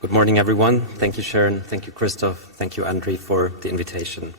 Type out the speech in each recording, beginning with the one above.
Good morning, everyone. Thank you, Sharon. Thank you, Christoph. Thank you, Andrei, for the invitation.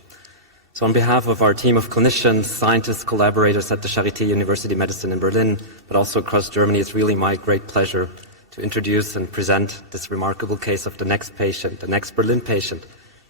So on behalf of our team of clinicians, scientists, collaborators at the Charité University of Medicine in Berlin, but also across Germany, it's really my great pleasure to introduce and present this remarkable case of the next patient, the next Berlin patient,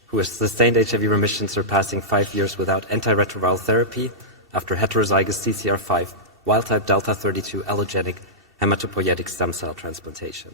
who has sustained HIV remission surpassing 5 years without antiretroviral therapy after heterozygous CCR5 wild-type delta-32 allogenic hematopoietic stem cell transplantation.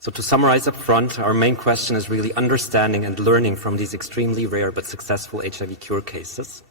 So to summarize up front, our main question is really understanding and learning from these extremely rare but successful HIV cure cases.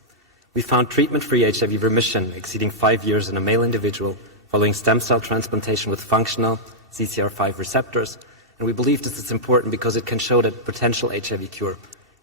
We found treatment-free HIV remission exceeding 5 years in a male individual following stem cell transplantation with functional CCR5 receptors. And we believe this is important because it can show that potential HIV cure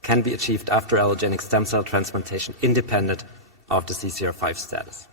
can be achieved after allogenic stem cell transplantation independent of the CCR5 status.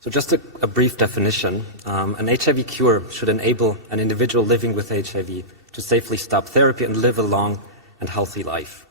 So just a brief definition, an HIV cure should enable an individual living with HIV to safely stop therapy and live a long and healthy life.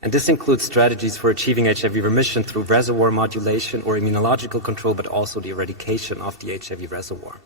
And this includes strategies for achieving HIV remission through reservoir modulation or immunological control, but also the eradication of the HIV reservoir.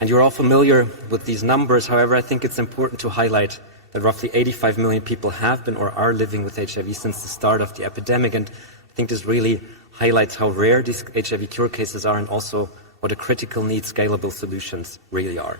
And you're all familiar with these numbers. However, I think it's important to highlight that roughly 85 million people have been or are living with HIV since the start of the epidemic. And I think this really highlights how rare these HIV cure cases are and also what a critical need scalable solutions really are.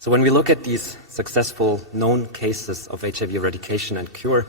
So when we look at these successful known cases of HIV eradication and cure,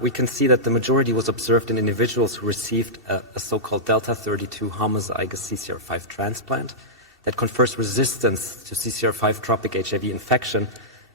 we can see that the majority was observed in individuals who received a so-called delta-32 homozygous CCR5 transplant that confers resistance to CCR5 tropic HIV infection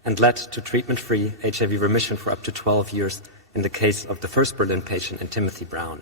and led to treatment-free HIV remission for up to 12 years in the case of the first Berlin patient and Timothy Brown.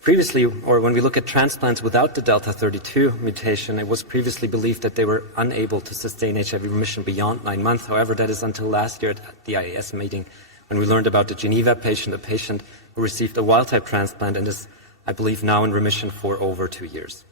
Previously, or when we look at transplants without the delta-32 mutation, it was previously believed that they were unable to sustain HIV remission beyond 9 months. However, that is until last year at the IAS meeting when we learned about the Geneva patient, a patient who received a wild-type transplant and is, I believe, now in remission for over 2 years.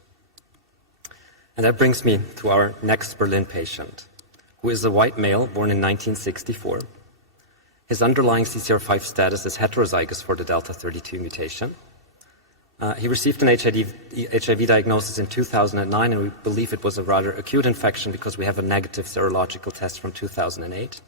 And that brings me to our next Berlin patient, who is a white male born in 1964. His underlying CCR5 status is heterozygous for the delta-32 mutation. He received an HIV diagnosis in 2009, and we believe it was a rather acute infection because we have a negative serological test from 2008.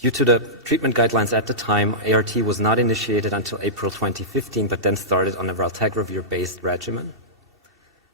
Due to the treatment guidelines at the time, ART was not initiated until April 2015, but then started on a valtegravir-based regimen.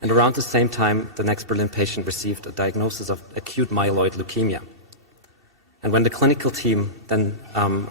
And around the same time, the next Berlin patient received a diagnosis of acute myeloid leukemia. And when the clinical team then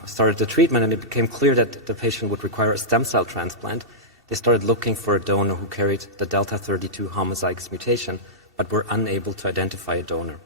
started the treatment and it became clear that the patient would require a stem cell transplant, they started looking for a donor who carried the delta-32 homozygous mutation, but were unable to identify a donor.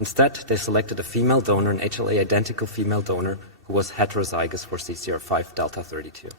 Instead, they selected a female donor, an HLA-identical female donor, who was heterozygous for CCR5 delta-32.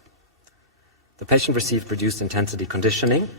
The patient received reduced intensity conditioning.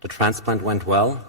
The transplant went well.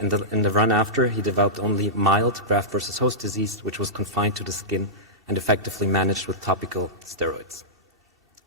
In the run after, he developed only mild graft versus host disease, which was confined to the skin and effectively managed with topical steroids.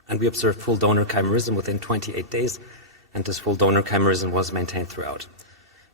And we observed full donor chimerism within 28 days, and this full donor chimerism was maintained throughout.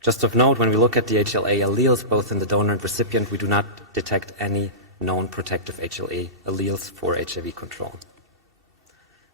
Just of note, when we look at the HLA alleles, both in the donor and recipient, we do not detect any known protective HLA alleles for HIV control.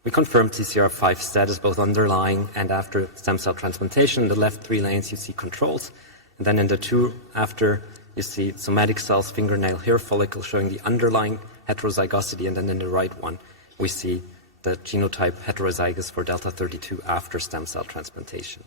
We confirmed CCR5 status both underlying and after stem cell transplantation. In the left 3 lanes, you see controls. And then in the 2 after, you see somatic cells, fingernail, hair follicle showing the underlying heterozygosity. And then in the right one, we see the genotype heterozygous for delta-32 after stem cell transplantation.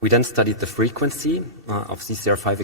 We then studied the frequency of CCR5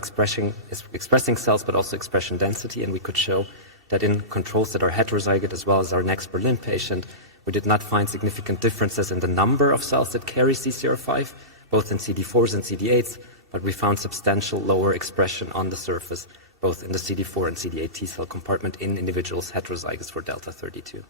expressing cells, but also expression density, and we could show that in controls that are heterozygous, as well as our next Berlin patient, we did not find significant differences in the number of cells that carry CCR5, both in CD4s and CD8s, but we found substantial lower expression on the surface, both in the CD4 and CD8 T cell compartment in individuals heterozygous for delta-32.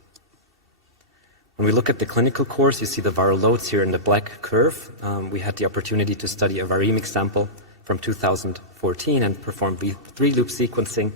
When we look at the clinical course, you see the viral loads here in the black curve. We had the opportunity to study a viremic sample from 2014 and perform 3-loop sequencing,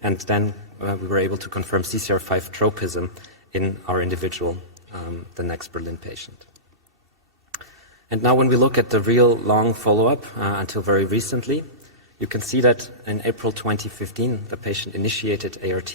and then we were able to confirm CCR5 tropism in our individual, the next Berlin patient. And now when we look at the real long follow-up until very recently, you can see that in April 2015, the patient initiated ART.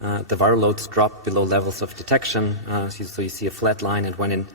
The viral loads dropped below levels of detection, so you see a flat line, and when in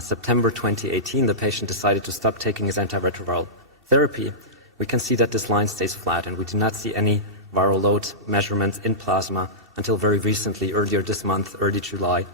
September 2018, the patient decided to stop taking his antiretroviral therapy, we can see that this line stays flat, and we do not see any viral load measurements in plasma until very recently, earlier this month, early July.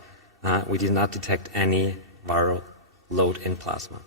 We did not detect any viral load in plasma.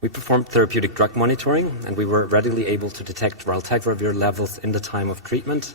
We performed therapeutic drug monitoring, and we were readily able to detect raltegravir levels in the time of treatment.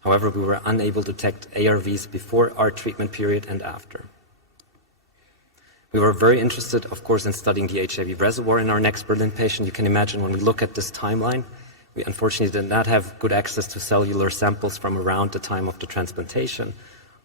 However, we were unable to detect ARVs before our treatment period and after. We were very interested, of course, in studying the HIV reservoir in our next Berlin patient. You can imagine when we look at this timeline, we unfortunately did not have good access to cellular samples from around the time of the transplantation.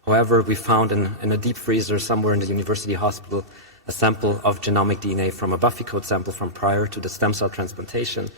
However, we found in a deep freezer somewhere in the university hospital a sample of genomic DNA from a Buffy code sample from prior to the stem cell transplantation,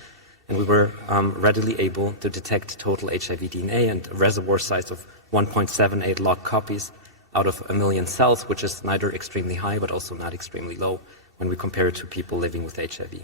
and we were readily able to detect total HIV DNA and a reservoir size of 1.78 log copies out of 1 million cells, which is neither extremely high but also not extremely low when we compare it to people living with HIV.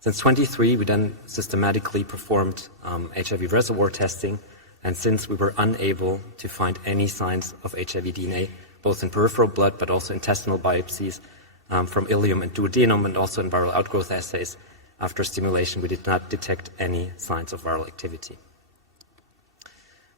Since 23, we then systematically performed HIV reservoir testing, and since we were unable to find any signs of HIV DNA, both in peripheral blood but also intestinal biopsies from ileum and duodenum, and also in viral outgrowth assays, after stimulation we did not detect any signs of viral activity.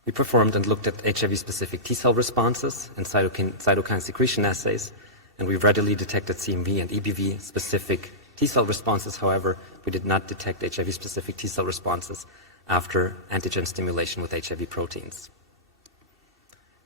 We performed and looked at HIV-specific T-cell responses and cytokine secretion assays, and we readily detected CMV and EBV-specific T-cell responses. However, we did not detect HIV-specific T-cell responses after antigen stimulation with HIV proteins.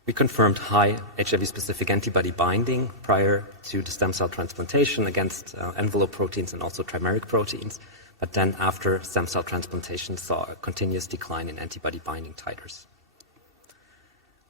We confirmed high HIV-specific antibody binding prior to the stem cell transplantation against envelope proteins and also trimeric proteins, but then after stem cell transplantation saw a continuous decline in antibody binding titers.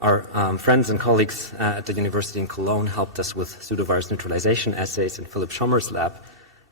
Our friends and colleagues at the University in Cologne helped us with pseudovirus neutralization assays in Philipp Schommer's lab,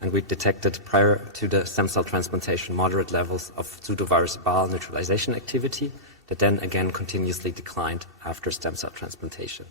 and we detected prior to the stem cell transplantation moderate levels of pseudovirus BAL neutralization activity that then again continuously declined after stem cell transplantation.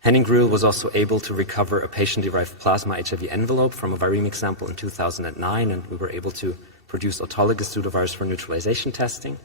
Henning Gruhl was also able to recover a patient-derived plasma HIV envelope from a viremic sample in 2009, and we were able to produce autologous pseudovirus for neutralization testing.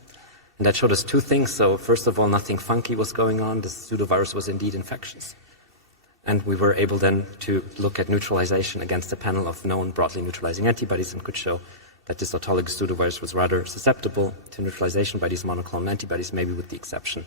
And that showed us two things. So first of all, nothing funky was going on. The pseudovirus was indeed infectious. And we were able then to look at neutralization against a panel of known broadly neutralizing antibodies and could show that this autologous pseudovirus was rather susceptible to neutralization by these monoclonal antibodies, maybe with the exception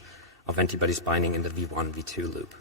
of antibodies binding in the V1, V2 loop.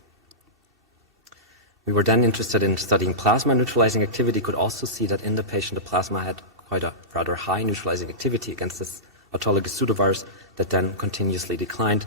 We were then interested in studying plasma neutralizing activity, could also see that in the patient the plasma had quite a rather high neutralizing activity against this autologous pseudovirus that then continuously declined.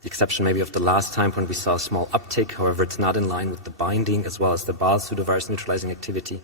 The exception maybe of the last time when we saw a small uptick. However, it's not in line with the binding as well as the BAL pseudovirus neutralizing activity.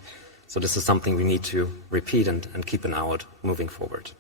So this is something we need to repeat and keep an eye out moving forward.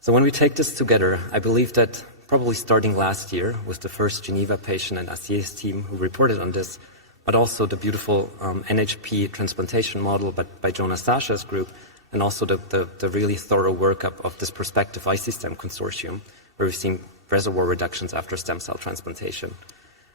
So when we take this together, I believe that probably starting last year with the first Geneva patient and Assier's team who reported on this, but also the beautiful NHP transplantation model by Jonas Sasha's group, and also the really thorough workup of this Perspective IC-STEM consortium, where we've seen reservoir reductions after stem cell transplantation.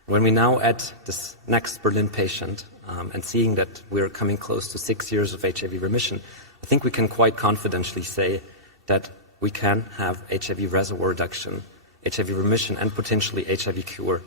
When we now add this next Berlin patient and seeing that we're coming close to 6 years of HIV remission, I think we can quite confidently say that we can have HIV reservoir reduction, HIV remission, and potentially HIV cure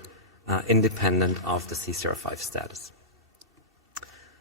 independent of the CCR5 status.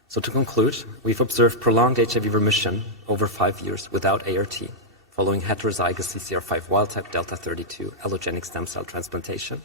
So to conclude, we've observed prolonged HIV remission over 5 years without ART following heterozygous CCR5 wild-type delta-32 allogenic stem cell transplantation.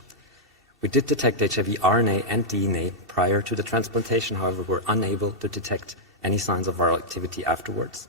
We did detect HIV RNA and DNA prior to the transplantation, however, we're unable to detect any signs of viral activity afterwards.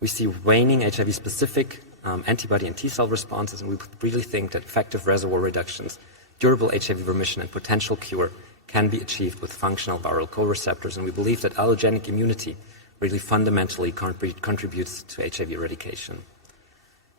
We see waning HIV-specific antibody and T-cell responses, and we really think that effective reservoir reductions, durable HIV remission, and potential cure can be achieved with functional viral co-receptors, and we believe that allogenic immunity really fundamentally contributes to HIV eradication.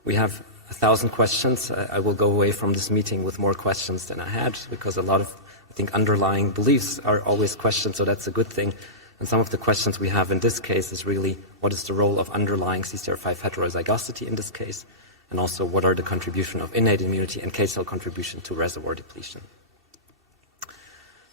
We have 1,000 questions. I will go away from this meeting with more questions than I had, because a lot of, I think, underlying beliefs are always questioned, so that's a good thing. And some of the questions we have in this case is really, what is the role of underlying CCR5 heterozygosity in this case? And also, what are the contribution of innate immunity and K-cell contribution to reservoir depletion?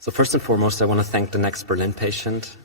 So first and foremost, I want to thank the next Berlin patient,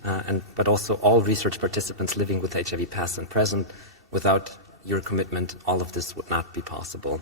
but also all research participants living with HIV past and present. Without your commitment, all of this would not be possible.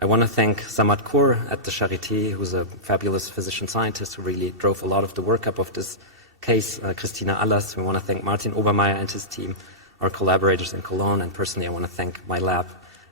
I want to thank Samad Kaur at the Charité, who's a fabulous physician scientist who really drove a lot of the workup of this case, Christina Allers. We want to thank Martin Obermeier and his team, our collaborators in Cologne, and personally I want to thank my lab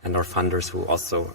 and our funders who also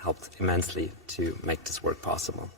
helped immensely to make this work possible.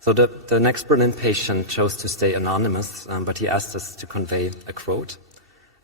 So the next Berlin patient chose to stay anonymous, but he asked us to convey a quote.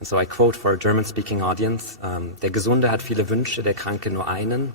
And so I quote for a German-speaking audience, der Gesunde hat viele Wünsche, der Kranke nur einen.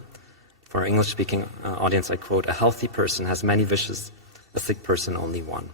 For our English-speaking audience, I quote, a healthy person has many wishes, a sick person only one.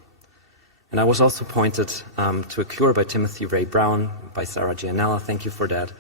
And I was also pointed to A Cure by Timothy Ray Brown, by Sarah Gianella, thank you for that.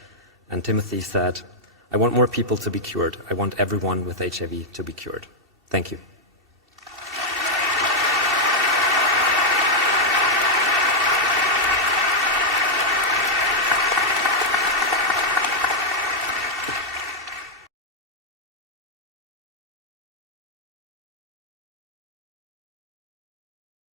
And Timothy said, I want more people to be cured. I want everyone with HIV to be cured. Thank you.